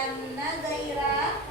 Diana Zaira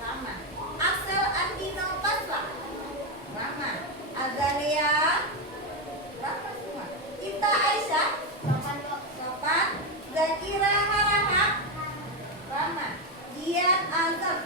Rahma. Axel Andino Pasla Rahma. Azalia Rahma semua. Ita Aisyah Sopan. Zakira Harahap Rahma. Dian Azam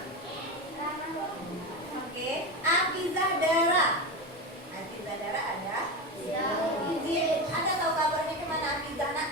Oke. Afizah Dara. Afizah Dara ada? Izin. Ada tahu kabarnya kemana Afizah nak?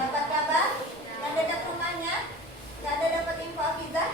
Dapat kabar? Yang dekat rumahnya? Gak ada dapat info Afizah?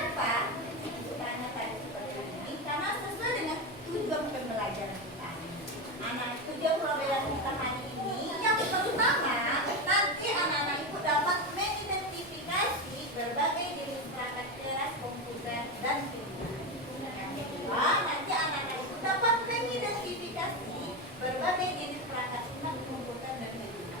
video pembelajaran kita hari ini. Yang pertama, nanti anak-anak ibu dapat mengidentifikasi berbagai jenis perangkat keras komputer dan video. Yang kedua, nanti anak-anak ibu dapat mengidentifikasi berbagai jenis perangkat lunak komputer dan video.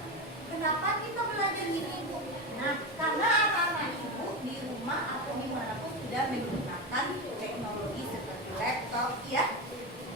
Kenapa kita belajar ini, Bu? Nah, karena anak-anak ibu di rumah atau dimanapun sudah menggunakan teknologi seperti laptop, ya,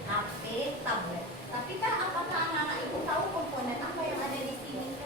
HP, tablet. Tapi kan apakah anak-anak ibu tahu komponen apa yang ada di sini?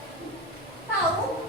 Tahu?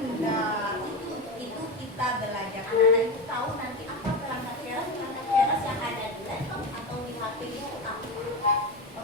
Enggak. Itu kita belajar. Anak-anak ibu tahu nanti apa perangkat keras yang ada di laptop atau di HP itu apa?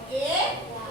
Oke?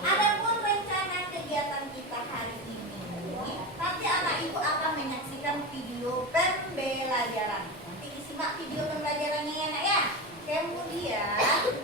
Adapun rencana kegiatan kita hari ini, nanti anak ibu akan menyaksikan video pembelajaran. Nanti disimak video pembelajarannya ya, Nak, ya. Kemudian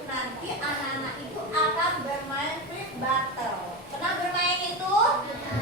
nanti anak-anak itu akan bermain flip battle. Pernah bermain itu?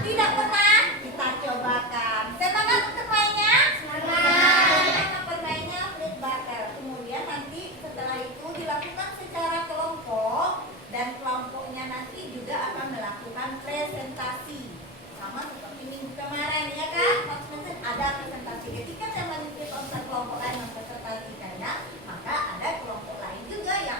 Tidak pernah? Kita cobakan. Semangat untuk mainnya? Semangat bermainnya flip battle. Kemudian nanti setelah itu dilakukan secara kelompok dan kelompoknya nanti juga akan melakukan presentasi. Sama seperti minggu kemarin, ya kan? Maksudnya ada presentasi. Ketika saya mengikuti kelompok lain mempresentasikannya, maka ada kelompok lain juga yang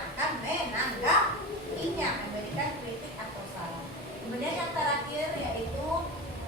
akan menanggapinya, memberikan kritik atau saran. Kemudian yang terakhir yaitu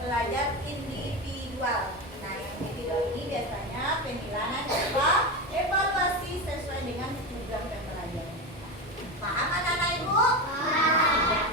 belajar individual. Nah, yang individual ini biasanya penilaian apa? Evaluasi sesuai dengan program pembelajaran. Paham anak-anak ibu?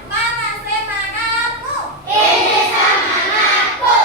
Mana semangatmu? Ini semangatku.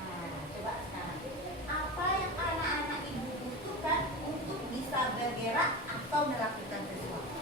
Nah, coba sekarang. Apa yang anak-anak ibu butuhkan untuk bisa bergerak atau melakukan sesuatu?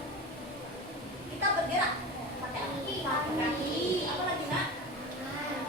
Kita bergerak pakai apa? Pakai kaki. Apa lagi, Nak?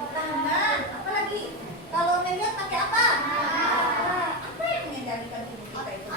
Tangan. Apa lagi? Kalau melihat pakai apa? Apa yang mengendalikan tubuh kita itu?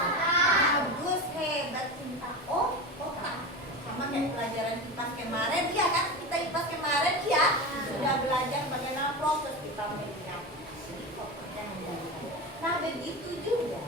Bagus, hebat, cinta. Oh, otak. Sama kayak pelajaran IPAS kemarin, iya kan? Kita IPAS kemarin, iya. Sudah belajar bagaimana proses kita melihat. Jadi otaknya mengendalikan. Nah, begitu juga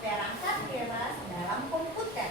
perangkat keras dalam komputer.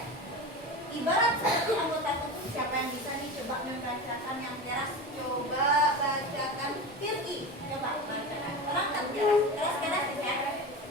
Ibarat seperti anggota tubuh, siapa yang bisa nih coba membacakan yang keras? Coba bacakan Firki. Coba bacakan perangkat keras. Keras-keras ya.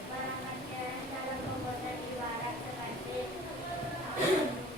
Perangkat keras dalam komputer ibarat seperti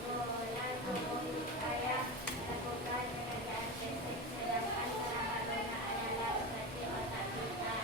bola, komputer kayak melakukan pekerjaan fisik, sedangkan perangkat lunak adalah seperti otak kita.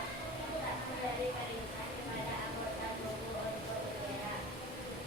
Otak memberi perintah kepada anggota tubuh untuk bergerak.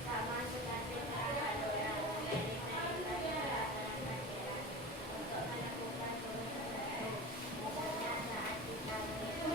Sama seperti perangkat lunak memberi perintah kepada perangkat keras untuk melakukan pekerjaan. Misalnya saat kita mengerjakan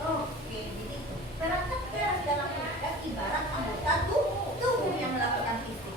Oke, jadi perangkat keras dalam komputer ibarat anggota tubuh yang melakukan fisik.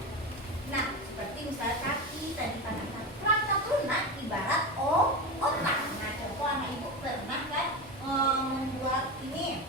Nah, seperti misalnya kaki, tadi tangan. Perangkat lunak ibarat otak. Nah, contoh anak ibu pernah kan membuat ini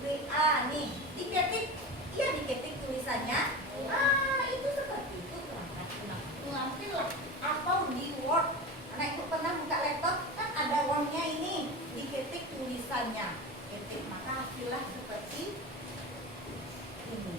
WA nih, diketik, iya diketik tulisannya. Itu seperti itu perangkat lunak. Lampirlah atau di Word. Anak ibu pernah buka laptop kan ada Word-nya ini, diketik tulisannya. Ketik, maka hasilnya seperti ini.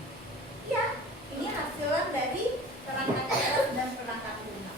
Ya, ini hasilan dari perangkat keras dan perangkat lunak.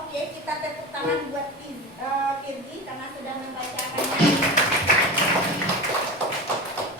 Oke, kita tepuk tangan buat Kirgi karena sudah membacakannya.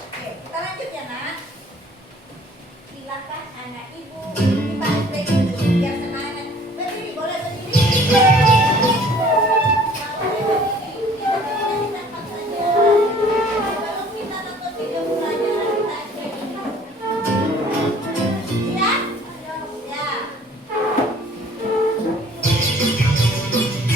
Oke, kita lanjut ya, Nak. Silakan anak ibu dibaris baik dulu biar semangat. Berdiri, boleh berdiri.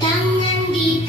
tangan di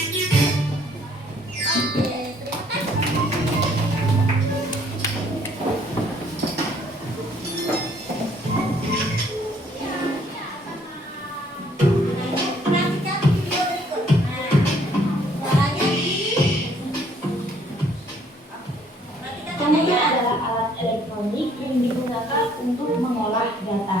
data.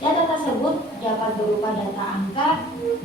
Data tersebut dapat berupa data angka,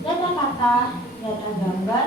data kata, data gambar,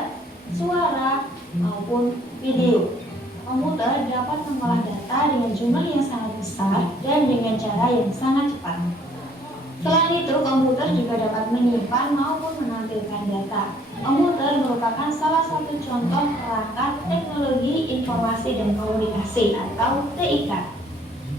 suara, maupun video. Komputer dapat mengolah data dengan jumlah yang sangat besar dan dengan cara yang sangat cepat. Selain itu, komputer juga dapat menyimpan maupun menampilkan data. Komputer merupakan salah satu contoh perangkat teknologi informasi dan komunikasi atau TIK.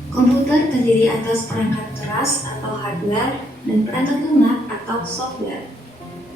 Komputer terdiri atas perangkat keras atau hardware dan perangkat lunak atau software.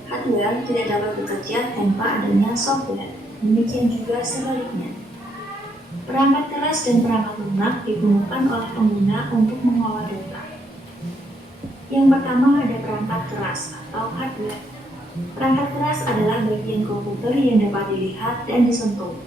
Hardware tidak dapat bekerja tanpa adanya software, demikian juga sebaliknya. Perangkat keras dan perangkat lunak digunakan oleh pengguna untuk mengolah data. Yang pertama ada perangkat keras atau hardware. Perangkat keras adalah bagian komputer yang dapat dilihat dan disentuh.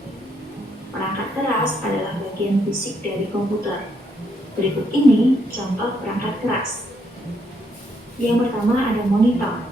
Perangkat keras adalah bagian fisik dari komputer. Berikut ini contoh perangkat keras. Yang pertama ada monitor.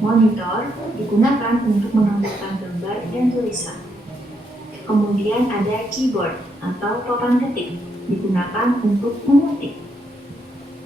Monitor digunakan untuk menampilkan gambar dan tulisan. Kemudian ada keyboard atau papan ketik, digunakan untuk mengetik.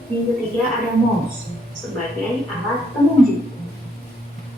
Yang ketiga ada mouse sebagai alat pengunjung.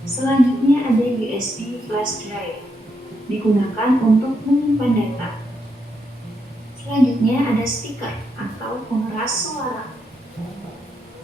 Selanjutnya ada USB flash drive, digunakan untuk menyimpan data. Selanjutnya ada speaker atau pengeras suara.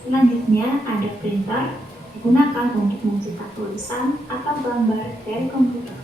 Selanjutnya ada printer, digunakan untuk mencetak tulisan atau gambar dari komputer.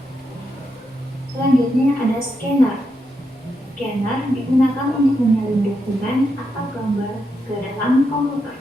Selanjutnya ada scanner. Scanner digunakan untuk menyalin dokumen atau gambar ke dalam komputer.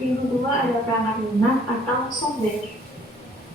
Yang kedua ada perangkat lunak atau software.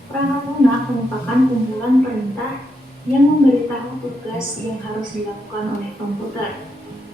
Perangkat lunak merupakan kumpulan perintah yang memberitahu tugas yang harus dilakukan oleh komputer.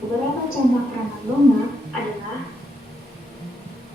Beberapa contoh perangkat lunak adalah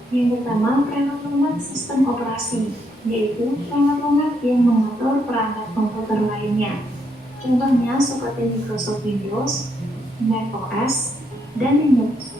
yang pertama perangkat lunak sistem operasi, yaitu perangkat lunak yang mengatur perangkat komputer lainnya. Contohnya seperti Microsoft Windows, Mac OS, dan Linux.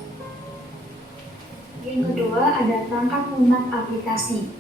Yang kedua ada perangkat lunak aplikasi.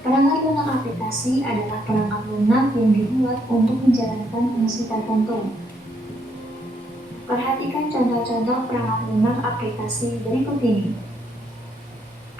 Perangkat lunak aplikasi adalah perangkat lunak yang dibuat untuk menjalankan fungsi tertentu. Perhatikan contoh-contoh perangkat lunak aplikasi berikut ini.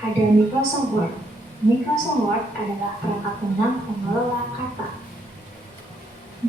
Ada Microsoft Word. Microsoft Word adalah perangkat lunak pengelola kata.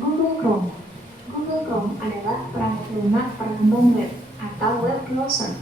Google Chrome. Google Chrome adalah perangkat lunak penambang web atau web browser.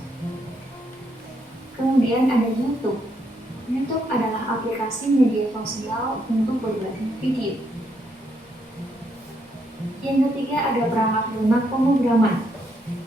Kemudian ada YouTube. YouTube adalah aplikasi media sosial untuk berbagi video. Yang ketiga ada perangkat lunak pemrograman,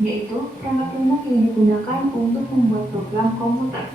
yaitu perangkat lunak yang digunakan untuk membuat program komputer.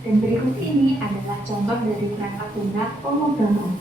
Dan berikut ini adalah contoh dari perangkat lunak pemrograman.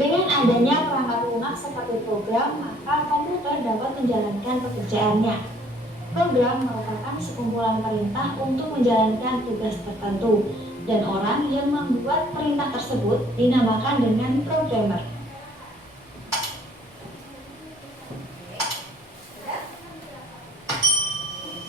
Dengan adanya perangkat lunak seperti program, maka komputer dapat menjalankan pekerjaannya. Program merupakan sekumpulan perintah untuk menjalankan tugas tertentu, dan orang yang membuat perintah tersebut dinamakan dengan programmer.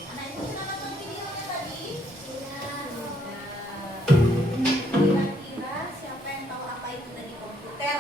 Anak ibu sudah nonton videonya tadi? Kira-kira siapa yang tahu apa itu tadi komputer?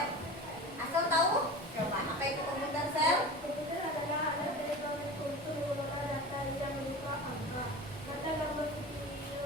Asal tahu? Coba apa itu komputer, Sel? Komputer adalah alat elektronik untuk mengelola data yang berupa angka, data gambar video,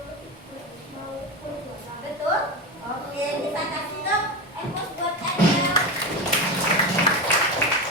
maupun suara. Betul? Oke, kita kasih dong ekos buat Ariel.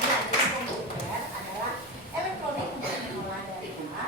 Ya, jadi komputer adalah elektronik untuk mengolah data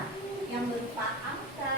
yang berupa angka,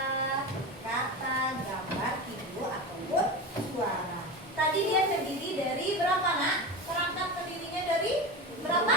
kata, gambar, video, ataupun suara. Tadi dia terdiri dari berapa, Nak? Perangkat terdirinya dari berapa?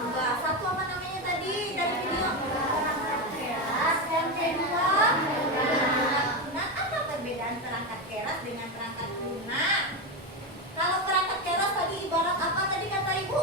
Dua. Satu apa namanya tadi dari video? Perangkat keras. Dan kedua perangkat lunak. Apa perbedaan perangkat keras dengan perangkat lunak? Kalau perangkat keras tadi ibarat apa tadi kata ibu?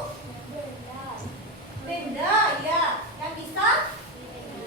Benda, ya. Yang bisa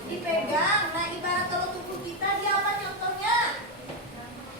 dipegang. Nah, ibarat kalau tubuh kita dia apa contohnya?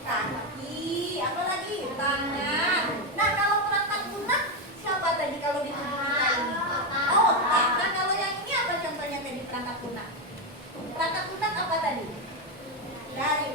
Kaki, apa lagi? Tangan. Nah, kalau perangkat lunak siapa tadi kalau di tubuh kita ini? Otak. Nah, kalau yang ini apa contohnya tadi perangkat lunak? Perangkat lunak apa tadi? Dari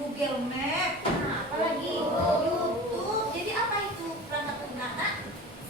Google Map. Nah, apa lagi? YouTube. Jadi apa itu perangkat lunak? Nah,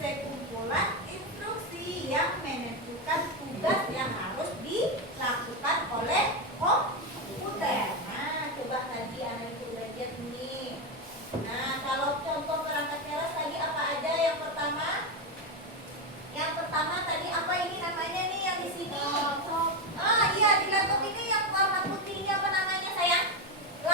sekumpulan instruksi yang menentukan tugas yang harus di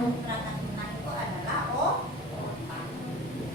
perangkat lunak itu adalah otak.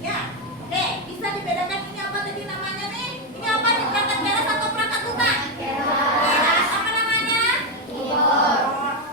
Ya, oke, bisa dibedakan ini apa tadi namanya nih? Ini apa nih, perangkat keras atau perangkat lunak? Keras. Apa namanya?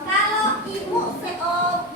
Kalau ibu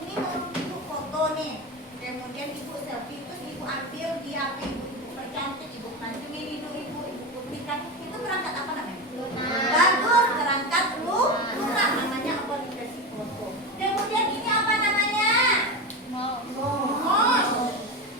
ini ibu foto nih, kemudian ibu selfie, terus ibu ambil di HP ibu percantik, ibu mancungin ibu putihkan, itu perangkat apa namanya? Bagus, perangkat lunak namanya aplikasi foto. Kemudian ini apa namanya? Mouse.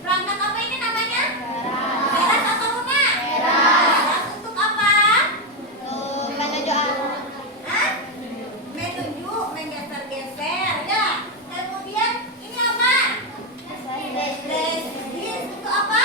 Perangkat apa ini namanya? Keras atau lunak? Keras untuk apa? Hah? Menunjuk, menggeser-geser, ya. Kemudian ini apa? Flash disk untuk apa?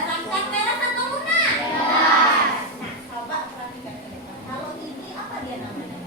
Perangkat keras atau lunak? Nah, coba perhatikan ke depan. Kalau ini apa dia namanya?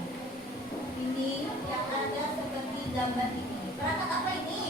Ini yang ada seperti gambar ini. Perangkat apa ini?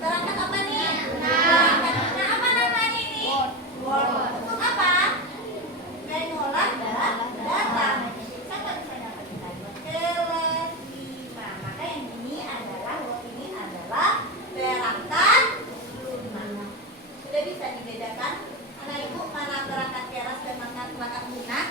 Perangkat apa nih? Perangkat lunak. Apa namanya ini? Word. Untuk apa? Mengolah data. Siapa bisa dapat televisi. Maka yang ini adalah perangkat lunak. Sudah bisa dibedakan anak ibu mana perangkat keras dan mana perangkat lunak?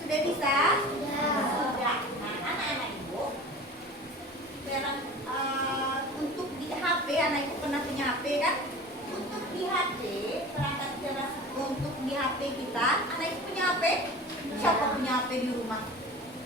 Sudah bisa? Sudah. Nah, anak-anak ibu, untuk di HP, anak ibu pernah punya HP kan? Untuk di HP, perangkat keras untuk di HP kita, anak ibu punya HP? Siapa punya HP di rumah?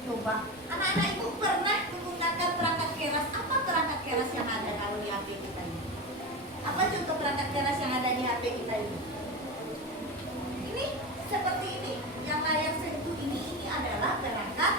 Coba. Anak-anak ibu pernah menggunakan perangkat keras? Apa perangkat keras yang ada kalau di HP kita ini? Apa contoh perangkat keras yang ada di HP kita ini? Ini seperti ini, yang layar sentuh ini adalah perangkat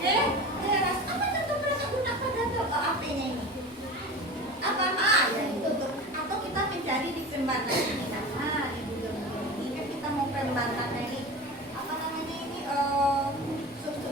keras. Apa contoh perangkat lunak pada HP-nya ini? Apa? Ya itu tuh. Atau kita mencari di pembatas ini. Nah, di Google ini kan kita mau pembatas ini. Apa namanya ini?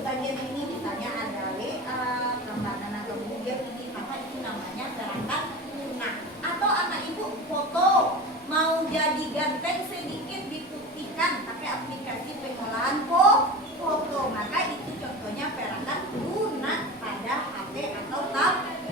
Bagian ini misalnya ada WA, gambaran atau kemudian ini apa itu namanya perangkat lunak. Atau anak ibu foto mau jadi ganteng sedikit diputihkan pakai aplikasi pengolahan foto, maka itu contohnya perangkat lunak pada HP atau tablet.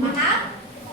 Paham?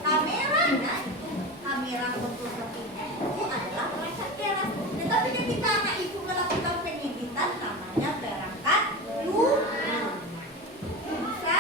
Kameranya itu kamera fotografinya itu adalah perangkat keras. Tetapi ketika anak ibu melakukan penyidikan namanya perangkat lunak. Bisa?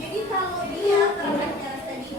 Jadi kalau dia perangkat keras tadi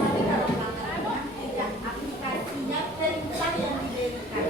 tapi kalau perangkat lunak tidak, aplikasinya perintah yang diberikan.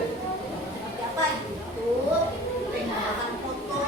Apa itu? Pengolahan foto.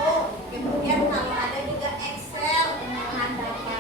Kemudian kalau ada juga Excel, pengolahan data.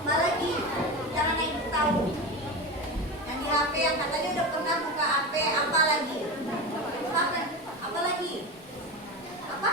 Apa lagi? Jangan ibu tahu. Yang di HP yang katanya udah pernah buka HP, apa lagi? Apa lagi? Apa?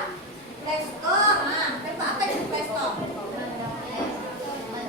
Play Store. Nah, apa itu Play Store?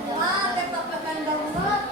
Wah, tempat pekan download.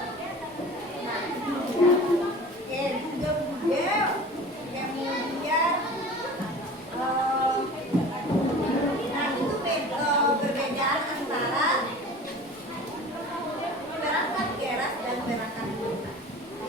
Nah, oke, Google. Kemudian nah itu perbedaan antara perangkat keras dan perangkat lunak.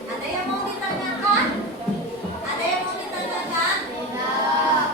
Ada yang mau ditanyakan? Ada yang mau ditanyakan?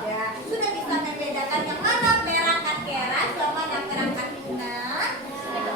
Ya, sudah bisa membedakan yang mana perangkat keras, yang mana perangkat lunak?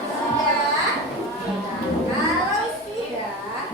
Sudah? Kalau sudah,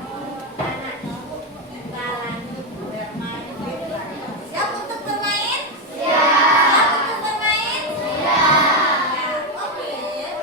anak ibu kita lanjut bermain bebas. Siap untuk bermain? Siap untuk bermain? Ya, oke.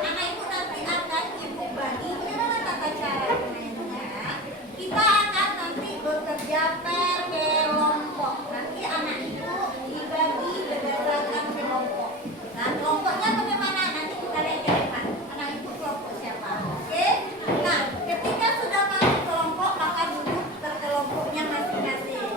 Anak ibu nanti akan ibu bagi bagaimana tata cara bermainnya. Kita akan nanti bekerja per kelompok. Nanti anak ibu dibagi berdasarkan kelompok. Nah, kelompoknya bagaimana? Nanti kita lihat ke depan. Anak ibu kelompok siapa? Oke? Nah, ketika sudah masuk kelompok, maka duduk per kelompoknya masing-masing.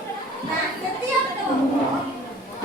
Nah, setiap kelompok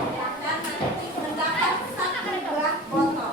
akan nanti mendapat satu buah botol.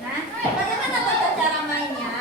Nah, bagaimana tata cara mainnya?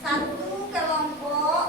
Satu kelompok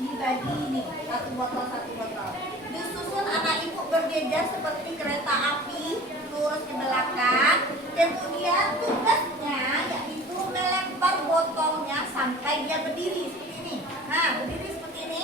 dibagi nih, satu botol. Disusun anak ibu berjejer seperti kereta api, lurus ke belakang. Kemudian tugasnya yaitu melempar botolnya sampai dia berdiri seperti ini. Nah, berdiri seperti ini.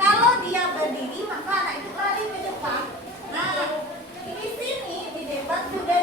Kalau dia berdiri, maka anak itu lari ke depan. Nah, di sini di depan sudah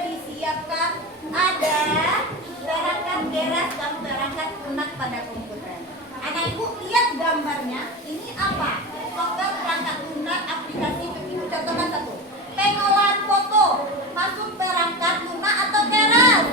keras dan perangkat lunak pada komputer. Anak ibu lihat gambarnya, ini apa? Software perangkat lunak aplikasi ibu contohkan satu. Pengolahan foto masuk perangkat lunak atau keras?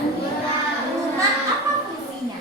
Lunak. Apa fungsinya?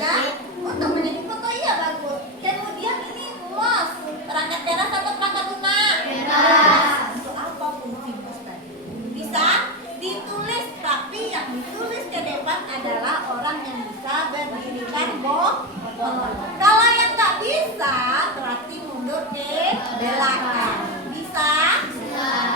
Ya, untuk menjadi foto, iya bagus. Kemudian ini mouse, perangkat keras atau perangkat lunak? Keras. Untuk apa fungsi mouse tadi? Bisa ditulis, tapi yang ditulis ke depan adalah orang yang bisa berdirikan botol. Kalau yang nggak bisa, berarti mundur ke belakang. Bisa?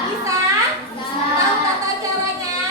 Bisa? Tahu tata caranya?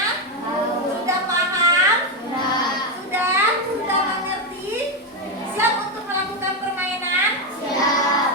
Sudah paham? Sudah mengerti? Siap untuk melakukan permainan? Siap.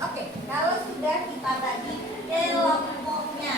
Oke, kalau sudah kita bagi kelompoknya.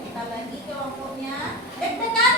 Kita bagi kelompoknya. Deg-degan?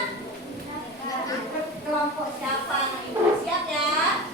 Kelompok siapa? Ibu siap ya?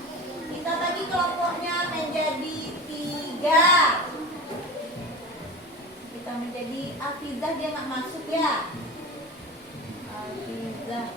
Kita bagi kelompoknya menjadi 3. Kita menjadi Afizah, dia nggak masuk ya? Afizah.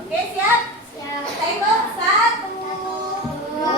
Oke, siap? Siap. Kita hitung 1, 2,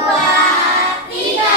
3.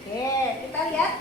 Oke, kita lihat.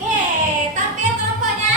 Oke, tampil kelompoknya.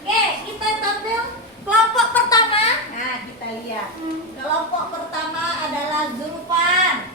Oke, kita tampil kelompok pertama. Nah, kita lihat. Kelompok pertama adalah Zulfan,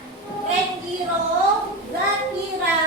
Renjiro, Zakira,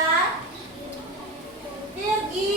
Virgi,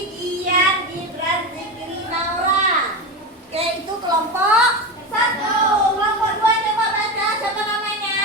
Gian, Gibran, Zikri, Naura. Oke, itu kelompok 1. Kelompok 2 coba baca, siapa namanya?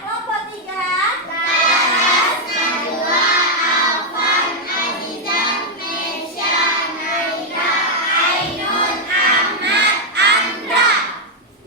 Kelompok 3.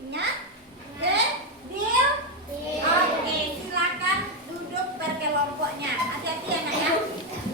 Ingat? Deal? Oke, silakan duduk berkelompoknya. Hati-hati ya nak ya.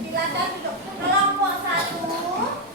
Silakan duduk. Kelompok 1,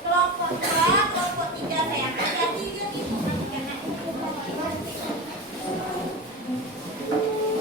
kelompok 2, kelompok 3 sayang. Hati-hati lihat ibu nanti kena.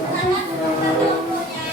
Silakan duduk berkelompoknya.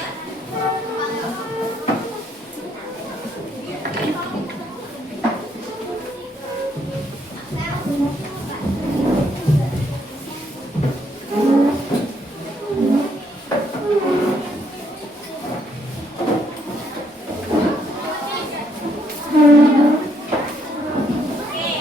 Oke.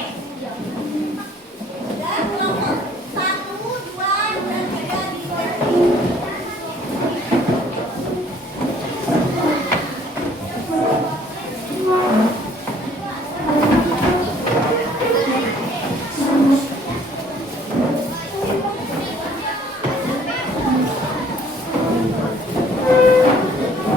Dan kelompok 1, 2, dan 3 diganti.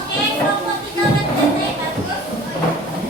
Oke, kelompok 3 udah selesai, bagus.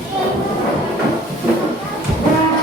Oke, udah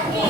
oke.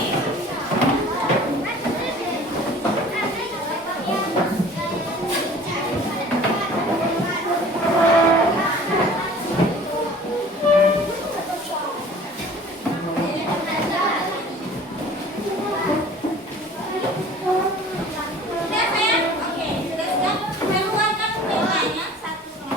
Sudah sayang? Oke, sudah siap. Keluarkan pulpanya satu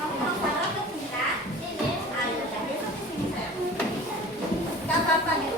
nomor Sarah ke kita. Ayo, dari sini sayang. Gak apa-apa nih.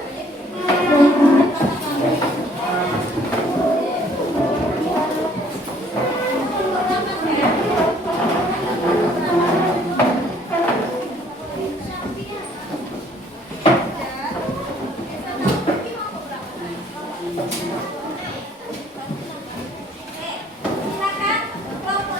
Silakan kelompok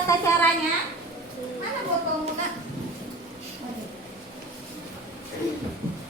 tata caranya? Mana botolmu nak?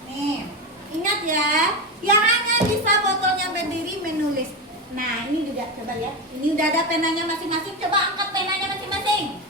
Nih, ingat ya, yang hanya bisa botolnya berdiri menulis. Nah, ini juga coba ya. Ini udah ada penanya masing-masing. Coba angkat penanya masing-masing.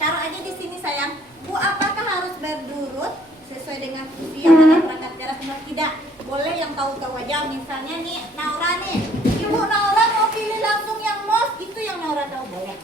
Taruh aja di sini sayang. Bu, apakah harus berdurut sesuai dengan fungsi yang ada perangkat keras atau tidak? Boleh yang tahu-tahu aja. Misalnya nih, Naura nih. Ibu Naura mau pilih langsung yang most, itu yang Naura tahu boleh.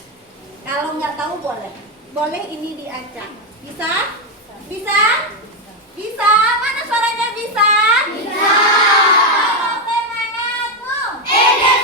Kalau nggak tahu boleh. Boleh ini diacak. Bisa? Bisa? Bisa? Mana suaranya bisa? Bisa. Ayo semangatmu.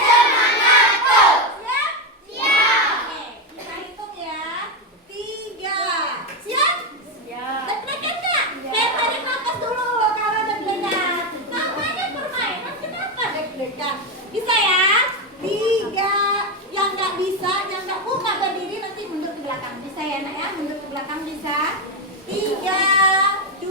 Semangatku. Siap? Siap. Oke, kita hitung ya. 3. Siap? Siap. Deg-degan nggak? Tarik nafas dulu kalau deg-degan. Namanya permainan, kenapa deg-degan? Bisa ya? 3. Yang nggak bisa, yang nggak buka berdiri nanti mundur ke belakang. Bisa ya nak ya? Mundur ke belakang bisa. 3, 2,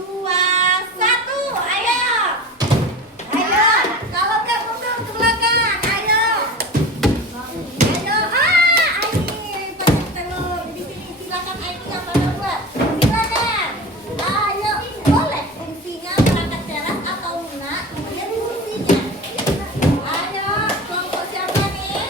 1. Ayo. Ayo. Kalau nggak mundur ke belakang. Ayo. Ayo. Aini pakai telur di sini. Silakan Aini yang mana buat. Silakan. Ayo. Boleh fungsinya perangkat keras atau lunak. Kemudian fungsinya. Ayo. Kelompok siapa nih?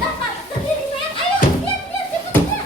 Dapat sendiri sayang. Ayo. Biar cepet.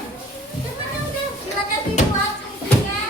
Cepat udah. Silakan dibuat fungsinya.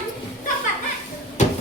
Dapat nak.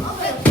Oh belum.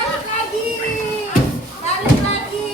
Balik lagi. Balik lagi.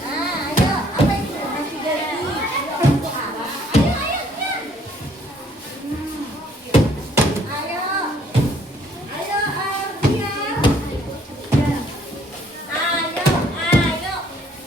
Nah, ayo. Apa itu? Nasi jadi. Untuk apa? Ayo, siap. Ayo. Ayo, Ardian. Ayo.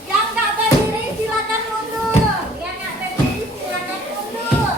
Yang nggak berdiri silakan mundur. Yang nggak berdiri silakan mundur.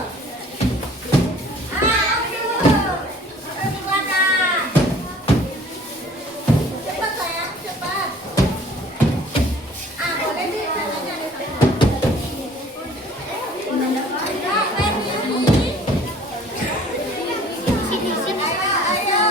Mundur. Sampai di belakang. Cepat sayang, cepat. Boleh di sananya di sana. Nggak berdiri. Ayo.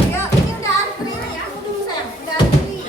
Ayo, ini udah antri nih. Tunggu dulu sayang, udah antri.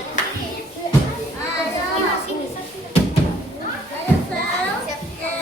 Ayo. Ayo sayang. Oke.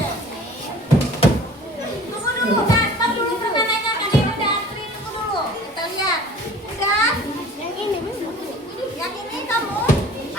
Tunggu dulu, stop dulu permainannya. Kalian udah antri, tunggu dulu. Kita lihat. Udah? Yang ini kamu?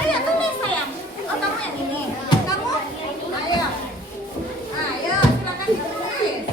Ayo, tulis sayang. Oh, kamu yang ini. Kamu? Ayo. Ayo, silakan ditulis.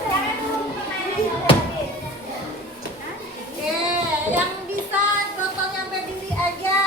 Jangan dulu permainannya udah habis. Oke, yang bisa botolnya berdiri aja.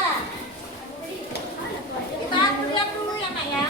Kita lihat dulu ya nak ya.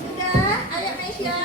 Sudah, ayo Mesya.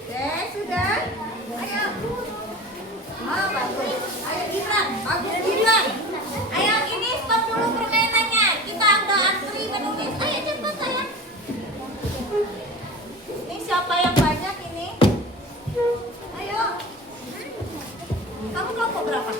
Oke, sudah. Ayo. Oh, bagus. Ayo Gibran, bagus Gibran. Ayo ini stop dulu permainannya. Kita udah antri menulis. Ayo cepat sayang. Ini siapa yang banyak ini? Ayo. Kamu kelompok berapa?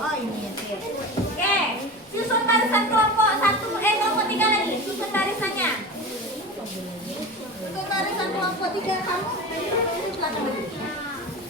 Oh ini ya. Siap. Oke. Susun barisan kelompok 1. Kelompok 3 lagi. Susun barisannya. Susun barisan kelompok 3 kamu. Mundur belakang lagi.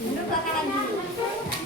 Mundur belakang lagi.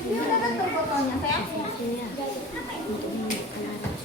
Ini udah betul botolnya sayang.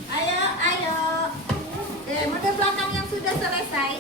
Ayo. Mundur belakang yang sudah selesai.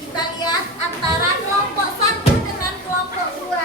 Kita lihat antara kelompok 1 dengan kelompok 2.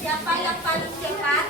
Siapa yang paling cepat?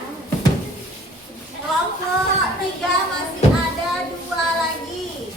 Kelompok 3 masih ada 2 lagi.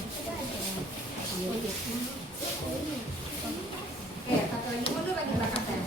Oke, satu lagi mundur lagi belakang saya.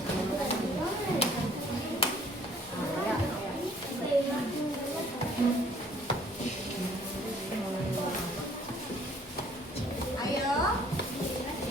Ayo.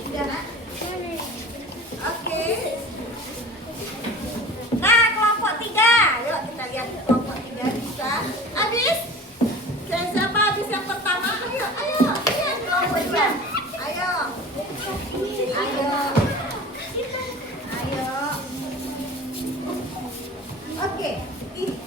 Udah nak? Oke. Nah, kelompok 3. Yuk kita lihat kelompok 3 bisa. Habis? Siapa habis yang pertama? Ayo. Lihat kelompok 2. Ayo. Oke.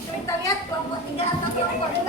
Kita lihat kelompok 3 atau kelompok 2.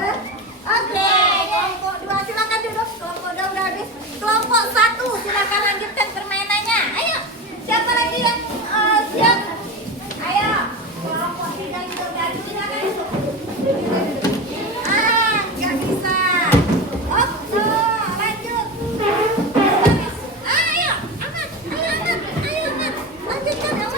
Oke, kelompok 2 silakan duduk. Kelompok 2 udah habis. Kelompok 1 silakan lanjutkan permainannya. Ayo. Siapa lagi yang siap? Ayo.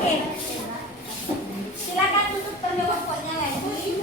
Oke. Silakan tutup kelompoknya lagi.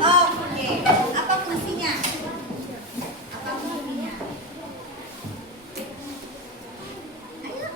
Oke. Apa fungsinya? Apa fungsinya? Ayo.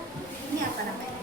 Ini apa namanya?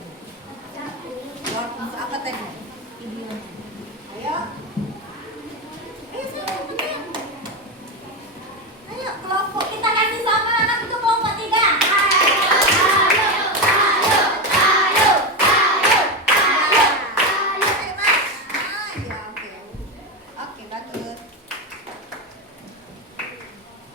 Apa tadi? Ayo. Ayo sama teman. Ayo kelompok kita kasih sama anak itu kelompok 3. Oke, bagus.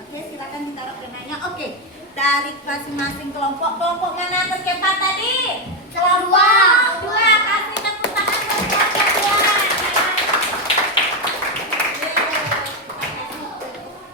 Oke, silakan ditaruh penanya. Oke. Dari masing-masing kelompok mana atas keempat tadi? Kelompok 2. Kasih tepuk tangan buat kelompok 2.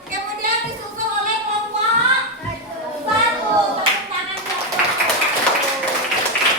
Kemudian disusul oleh kelompok 1. Tepuk tangan buat kelompok 1.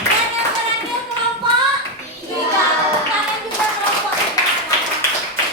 Dan yang terakhir kelompok 3. Tepuk tangan juga kelompok 3.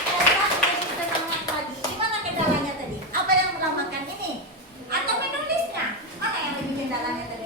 Hebat, lebih semangat lagi. Gimana kendalanya tadi? Apa yang melambangkan ini? Atau menulisnya? Mana yang lebih kendalanya tadi?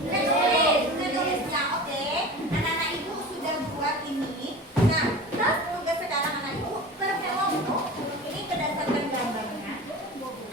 Menulisnya, oke. Anak-anak ibu sudah buat ini. Nah, terus tugas sekarang anak ibu berkelompok. Ini berdasarkan gambarnya.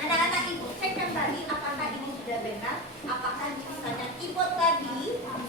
Anak-anak ibu cek kembali apakah ini sudah benar, apakah misalnya keyboard tadi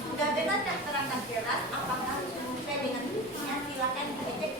sudah benar dan terangkat jelas, apakah sesuai dengan buktinya, silakan dicek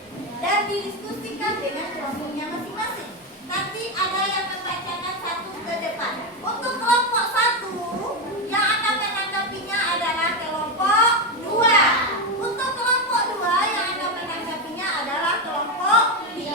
dan didiskusikan dengan kelompoknya masing-masing. Nanti ada yang membacakan satu ke depan. Untuk kelompok 1 yang akan menanggapinya adalah kelompok 2. Untuk kelompok 2 yang akan menanggapinya adalah kelompok 3.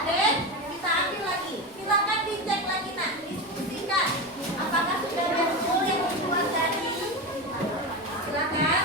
Oke, kita ambil lagi. Silakan dicek lagi nak, diskusikan. Apakah sudah betul yang dibuat tadi? Silakan.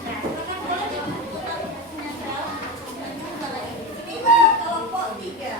Nah, silakan boleh diputar bukunya Sel. Dan juga lagi. Ini baru kelompok 3.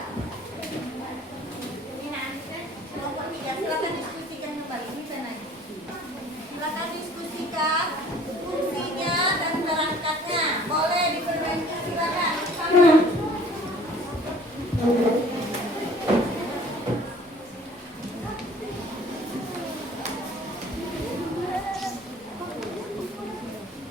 Kelompok 3, silakan diskusikan kembali. Ini sana. Silakan diskusikan fungsinya dan perangkatnya. Boleh diperbaiki, silakan.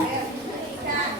Ayo, diskusikan.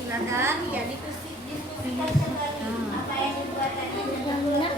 Silakan ya diskusikan kembali apa yang dibuat tadi dan belum.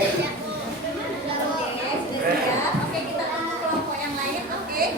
sudah siap. Oke, kita tunggu kelompok yang lain. Oke.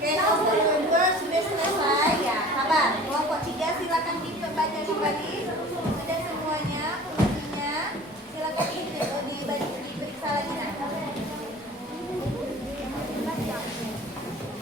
Oke, kelompok 22 sudah selesai. Ya, sabar. Kelompok 3 silakan dibaca kembali. Sudah semuanya fungsinya. Silakan diperiksa lagi nah.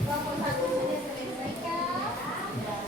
Kelompok 1 sudah selesai kah? Sudah.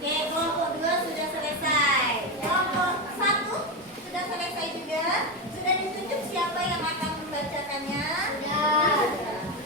Oke, kelompok 2 sudah selesai. Kelompok 1 sudah selesai juga. Sudah ditunjuk siapa yang akan membacakannya? Sudah.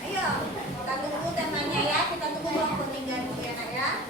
Ayo, kita tunggu temanya ya. Kita tunggu kelompok 3 dulu ya, Nak ya.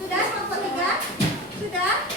Sudah kelompok 3? Sudah?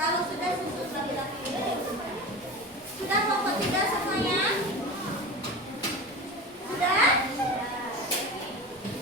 Kalau sudah susun laki-laki. Sudah kelompok 3 semuanya? Sudah?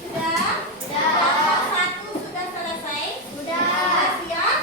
Sudah? Kelompok 1 sudah selesai? Sudah siap?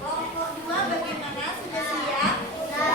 Kelompok 2 bagaimana? Sudah siap? Sudah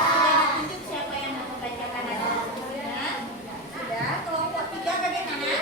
ditunjuk siapa yang mau membacakan hasilnya? Sudah. Kelompok 3 bagaimana?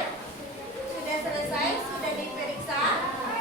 Sudah selesai? Sudah diperiksa?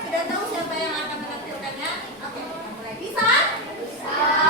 Sudah tahu siapa yang akan menampilkannya? Oke, kita mulai. Bisa?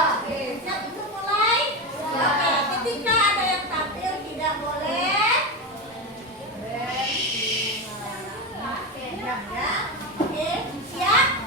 Oke, siap untuk mulai? Oke, ketika ada yang tampil tidak boleh siap ya? Oke, siap?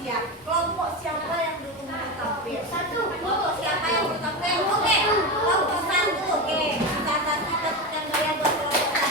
Siap. Kelompok siapa yang dulu mau tampil? Kelompok siapa yang mau tampil? Oke, kelompok 1. Oke, kita kasih tepuk tangan ya buat kelompok 1.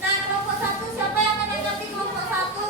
Nah, kelompok 1 siapa yang menanggapi kelompok 1?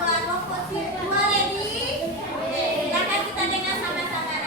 Kelompok 2 ready? Silakan kita dengar sama-sama.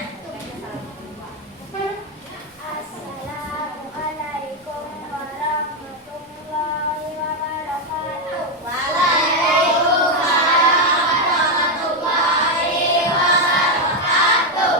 Assalamualaikum warahmatullahi wabarakatuh. Waalaikumsalam warahmatullahi wabarakatuh.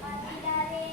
Kami dari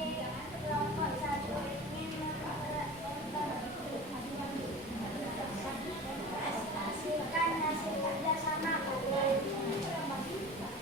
kelompok 1 ingin mempresentasikan hasil kerjasama kalian.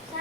1.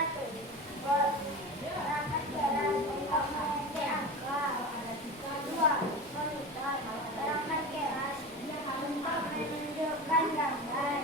Berangkat jalan untuk mengerti angka. 2. Monitor berangkat keras untuk menunjukkan gambar.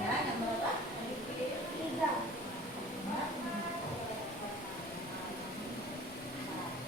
Ya, yang berapa? 3.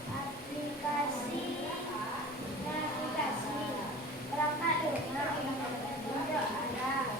Aplikasi navigasi berangkat rumah tunjuk arah.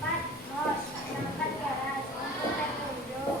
4. Host berangkat keras untuk petunjuk.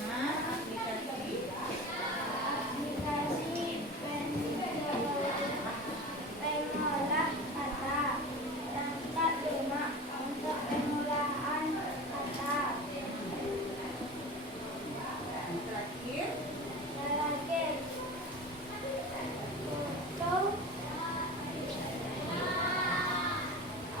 Nah, aplikasi. Aplikasi pengolah kata berangkat rumah untuk pengolahan kata. Terakhir. Terakhir, foto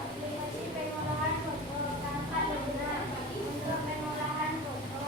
aplikasi pengolahan foto berangkat rumah untuk pengolahan foto.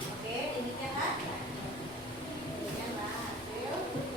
Oke, demikianlah. Demikianlah hasil.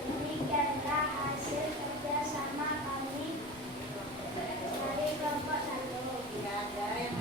Demikianlah hasil kerjasama kami dari kelompok 1. Tidak ada yang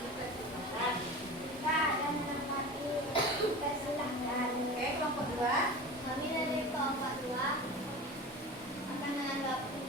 dipersilakan. Jika ada menanggapi, persilahkan. Oke, kelompok 2. Kami dari kelompok 2 akan menanggapi.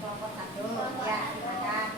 Kelompok 1. Ya, silakan.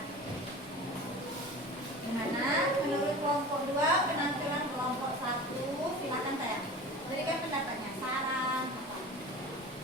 Gimana menurut kelompok 2 penampilan kelompok 1? Silakan saya. Berikan pendapatnya, saran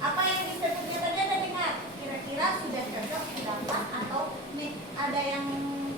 apa yang disebutnya tadi ada dengar? Kira-kira sudah cocok didapat atau nih ada yang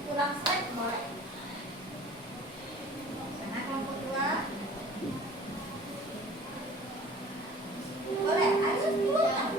kurang slide boleh? Karena kelompok 2 boleh, ayo silakan.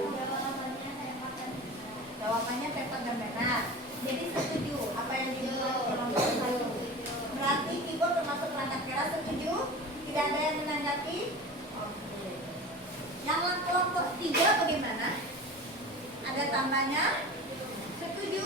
Jawabannya tepat dan benar. Jadi setuju apa yang dibuat kelompok 1. Berarti keyboard termasuk perangkat keras, setuju? Tidak ada yang menanggapi? Oke. Yang kelompok 3 bagaimana? Ada tambahnya? Setuju?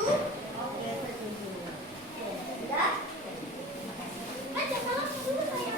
Oke, setuju. Oke, sudah? Terima kasih. Baca salam dulu saya.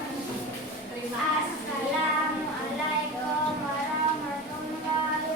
Terima kasih. Assalamualaikum warahmatullahi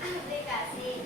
Aplikasi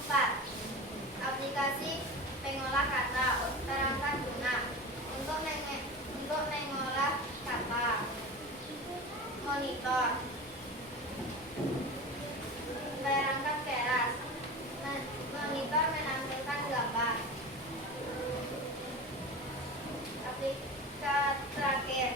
4. Aplikasi pengolah kata. Perangkat guna untuk mengolah kata. Monitor. Perangkat keras. Monitor menampilkan gambar. Aplikasi terakhir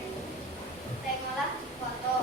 pengolah foto.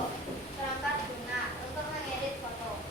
Perangkat guna untuk mengedit foto.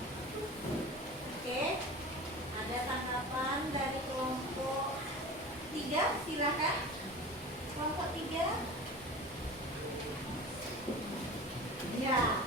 Oke, ada tanggapan dari kelompok 3, silakan. Kelompok 3. Ya,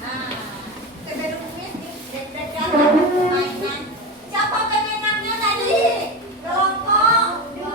Nah, sebelum kuis nih, deg-degan permainan. Siapa pemenangnya tadi? Kelompok 2.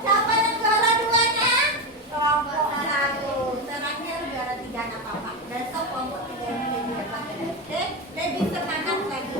Siapa yang juara 2-nya? Kelompok 1. Terakhir juara 3 nggak apa-apa. Besok kelompok 3 ini lebih hebat. Oke, lebih semangat lagi.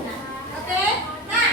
Oke, nah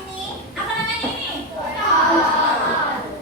ini apa namanya ini?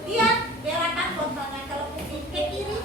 Lihat gerakan kontrolnya. Kalau ke kiri,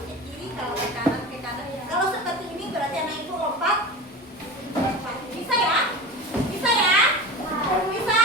kalau ke kanan, ke kanan. Kalau seperti ini berarti anak ibu lompat. Bisa ya? Bisa ya? Bisa?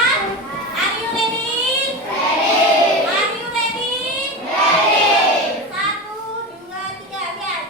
Are you ready? Are you ready? 1, 2, 3, lihat.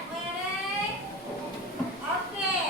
Oke.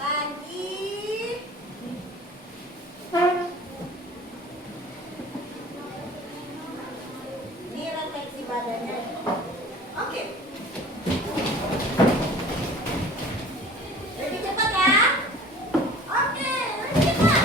Lagi. Ini refleksi badannya. Oke. Lebih cepat ya. Oke, lebih cepat.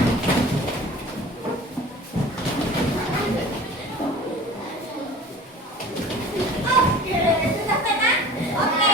Oke, sudah tenang? Oke,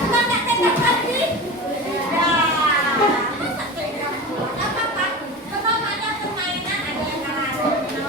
sudah nggak tenang lagi? Sudah. Masa tenang pula? Nggak apa-apa. Namanya permainan ada yang kalah.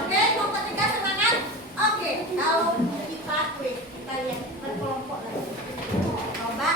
Oke, kelompok 3 semangat. Oke, kalau kita quiz, kita lihat berkelompok lagi. Coba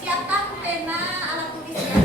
siapkan pena alat tulisnya.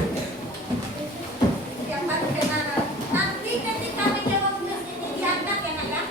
Siapkan pena alat. Nanti ketika menjawab quiz ini diangkat ya nak ya.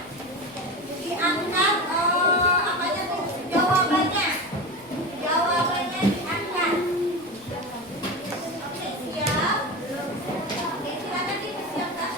Diangkat apanya tuh? Jawabannya. Jawabannya diangkat. Oke, siap. Oke, silakan dipersiapkan.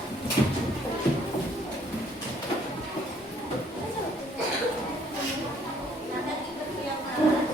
Silakan dipersiapkan.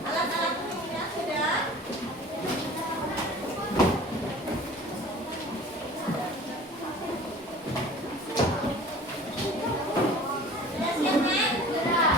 Alat-alat tulisnya sudah. Sudah siap, Nek? Sudah.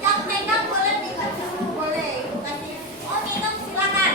Yang pegang boleh minum dulu, boleh. Kasih. Oh, minum silakan.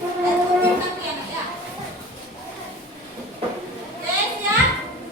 Dan putih tapi ya, Nek, ya. Oke, siap?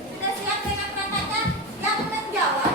Sudah siap dengan katanya? Yang menjawab,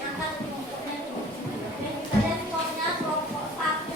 yang kan kelompoknya nih. Kita lihat skornya kelompok 1,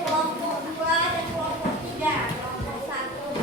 kelompok 2, dan kelompok 3. Kelompok 1,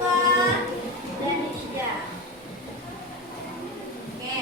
2, dan 3. Oke.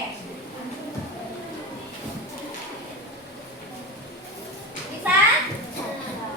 Bisa?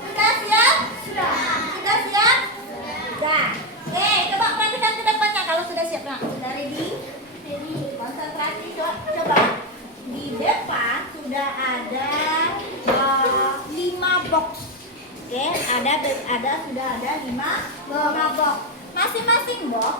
Sudah siap? Sudah siap? Sudah. Oke, coba perhatikan ke depannya kalau sudah siap. Nah, sudah ready? Konsentrasi, coba. Di depan sudah ada 5 box. Oke, sudah ada 5 box. Masing-masing box,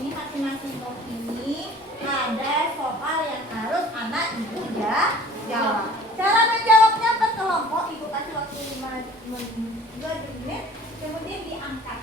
ini masing-masing box ini ada soal yang harus anak ibu jawab. Cara menjawabnya berkelompok, ibu kasih waktu 2 menit, kemudian diangkat.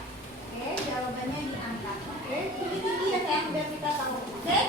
Oke, jawabannya diangkat. Oke, tinggi-tinggi ya sayang biar kita tahu. Oke,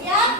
siap?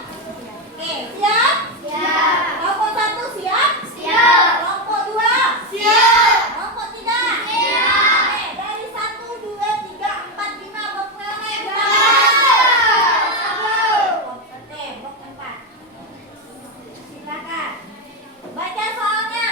Oke, siap? Siap. Kelompok 1 siap? Siap. Kelompok 2? Siap. Kelompok 3? Siap. Oke, dari 1, 2, 3, 4, 5, box mana yang Siap. Oke, box 4. Silakan. Baca soalnya.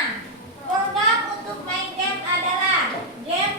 Program untuk main game adalah game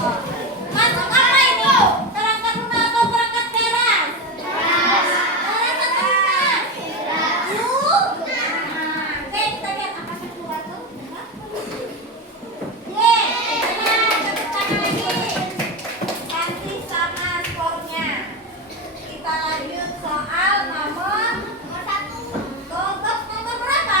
soal nomor satu. Kelompok nomor berapa?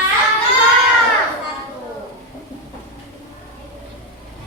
Satu.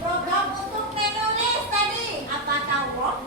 Program untuk menulis tadi apa tahu?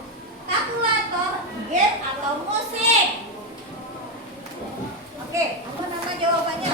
Kalkulator, game atau musik? Oke, apa nama jawabannya?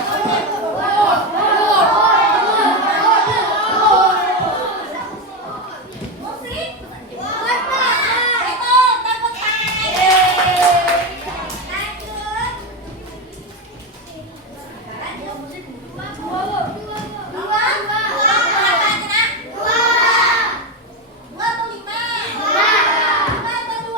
Musik? Betul, tepuk tangan.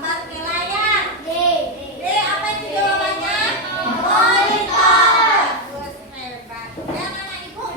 gambar ke layar. D. D, apa itu jawabannya? Monitor. Bagus, hebat. Dan anak ibu?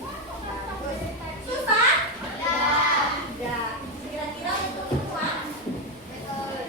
Bagus. Susah? Tidak. Kira-kira untuk semua? Betul.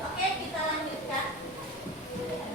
Oke, kita lanjutkan.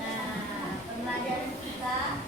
Nah, pembelajaran kita.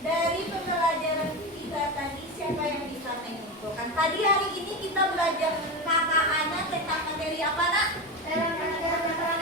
Dari pembelajaran kita tadi, siapa yang bisa menyimpulkan? Tadi hari ini kita belajar KKA-nya tentang materi apa, Nak?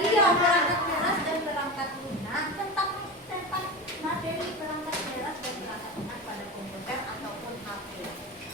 Iya, perangkat keras dan perangkat lunak. Tentang materi perangkat keras dan perangkat lunak pada komputer ataupun HP.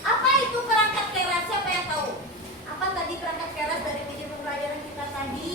Apa itu perangkat keras? Siapa yang tahu? Apa tadi perangkat keras dari media pembelajaran kita tadi?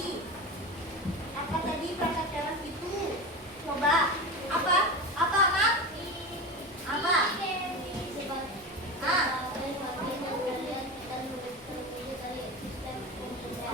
Apa tadi perangkat keras itu? Coba. Apa? Apa, Nak? Apa?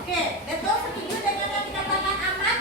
Oke, betul, setuju dengan yang dikatakan Ahmad?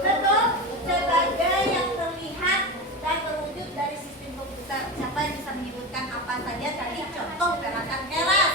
Betul, sebagai yang terlihat dan terwujud dari sistem komputer. Siapa yang bisa menyebutkan apa saja tadi contoh perangkat keras?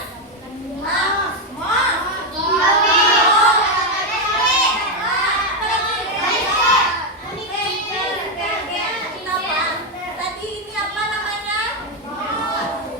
Tadi ini apa namanya?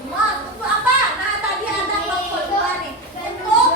Untuk apa? Nah, tadi ada kelompok dua nih. Untuk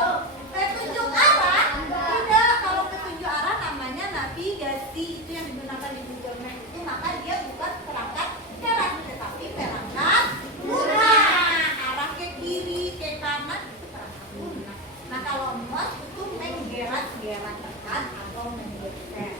petunjuk arah? Tidak, kalau petunjuk arah namanya navigasi. Itu yang digunakan di Google Maps itu, maka dia bukan perangkat keras, tetapi perangkat lunak. Arah ke kiri, ke kanan itu perangkat lunak. Nah, kalau mouse itu menggerak-gerak tekan atau menggeser.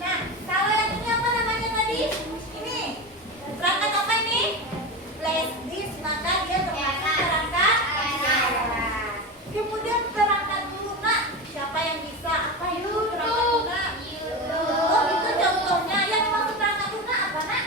Nah, kalau yang ini apa namanya tadi? Ini perangkat apa ini? Flash disk, maka dia termasuk perangkat keras. Kemudian perangkat lunak, siapa yang bisa? Apa itu perangkat lunak? Oh, itu contohnya. Yang dimaksud perangkat lunak apa, Nak?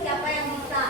Siapa yang bisa?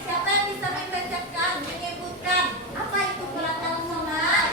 Siapa yang bisa membacakan, menyebutkan apa itu perangkat lunak?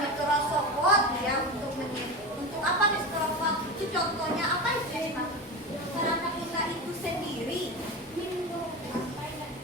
Microsoft Word ya, untuk apa Microsoft Word? Itu contohnya apa itu yang dimaksud? Perangkat lunak itu sendiri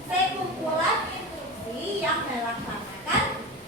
sekumpulan instruksi yang melaksanakan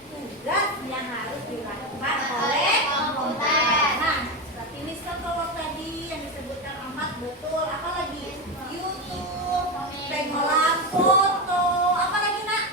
tugas yang harus dilakukan oleh komputer. Nah, seperti misal kalau tadi yang disebutkan Ahmad betul, apa lagi? YouTube, pengolahan foto, apa lagi, Nak?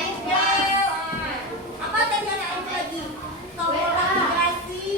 Excel. Apa tadi anak itu lagi? Tombol navigasi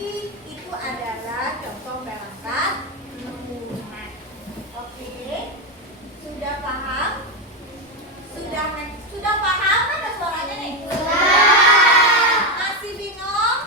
itu adalah contoh perangkat lunak. Oke, sudah paham? Sudah paham? Ada suaranya nih? Masih bingung?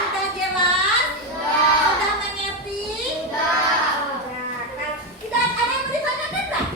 Sudah jelas? Sudah mengerti? Sudah. Tidak ada yang mau ditanyakan, tak?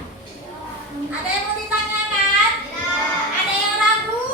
Ada yang mau ditanyakan? Ada yang ragu?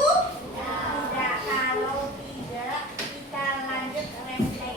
Tidak. Kalau tidak, kita lanjut refleksi.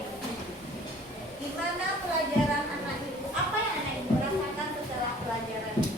Gimana pelajaran anak ibu? Apa yang anak ibu rasakan setelah pelajaran ini?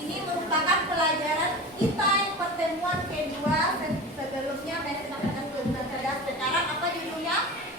Ini merupakan pelajaran kita yang pertemuan kedua sebelumnya menciptakan kecerdasan cerdas. Sekarang apa judulnya?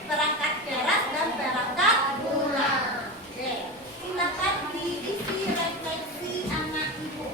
Perangkat keras dan perangkat lunak. Oke, silakan diisi refleksi anak ibu.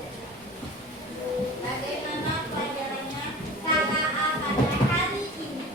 Bagaimana pelajarannya KKA pada hari ini?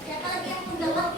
Siapa lagi yang mendapat?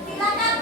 Silakan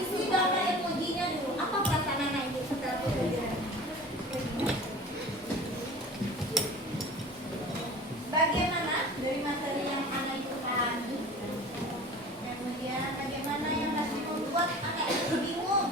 isi gambar emojinya dulu. Apa perasaan anak ibu setelah pelajaran? Bagaimana dari materi yang anak ibu pahami? Kemudian bagaimana yang masih membuat anak ibu bingung?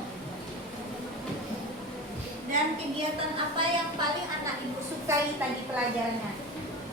Dan kegiatan apa yang paling anak ibu sukai tadi pelajarannya?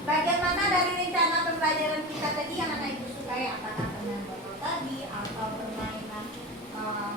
Bagaimana dari rencana pembelajaran kita tadi yang anak ibu sukai? Apakah permainan tadi atau permainan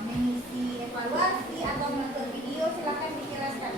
mengisi evaluasi atau menonton video? Silakan dijelaskan.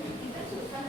Itu susah.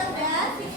tegas,